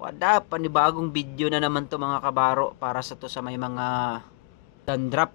Wala, panibagong video na naman to mga kabaro para sa to sa may mga dandruff.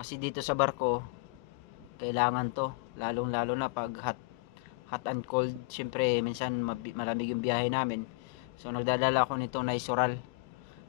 Kasi dito sa barko, kailangan to. Lalong lalo na pag hot and cold. Siyempre, minsan malamig yung biyahe namin. So, nagdadala ako nito na Isoral.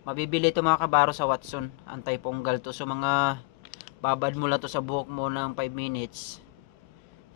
Mabibili ito mga kabaro sa Watson. Anti-ponggal to. So, mga babad mo lang to sa buhok mo ng 5 minutes.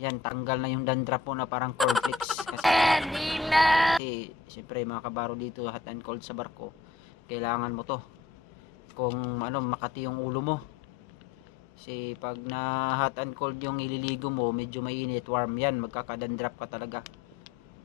Yan, tanggal na yung dandruff mo na parang cornflakes. Kasi siyempre mga kabaro dito hot and cold sa barko, kailangan mo to kung makati yung ulo mo. Kasi pag na hot and cold yung ililigo mo, medyo mainit, warm yan, magkakadandruff ka talaga.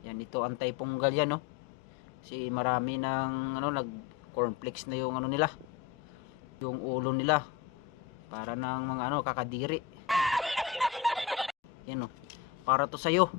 Yan, ito anti-punggal yan, no? Kasi marami ng nag cornflakes na yung nila, yung ulo nila, para ng mga kakadiri. Yan, no? Para to sa'yo.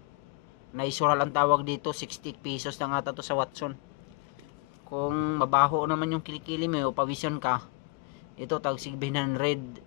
Naisural ang tawag dito, 60 pesos na nga to sa Watson. Kung mabaho naman yung kilikili mo o pawisan ka, ito tag 700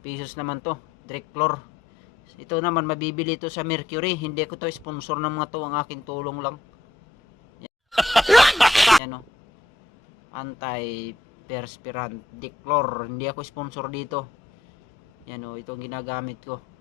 pesos naman to, Driclor. Ito naman mabibili to sa Mercury. Hindi ko to sponsor ng mga to, ang aking tulong lang. Yan, o, anti-perspirant Driclor. Hindi ako sponsor dito. Yan, o, itong ginagamit ko.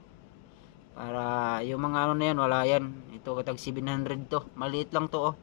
Para yung mga na yan, wala yan. Ito katag 700 to. Maliit lang to, oh.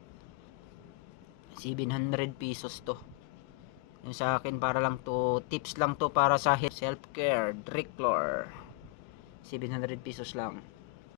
700 pesos to. Yung sa akin para lang to, tips lang to para sa self-care, Driclor. 700 pesos lang.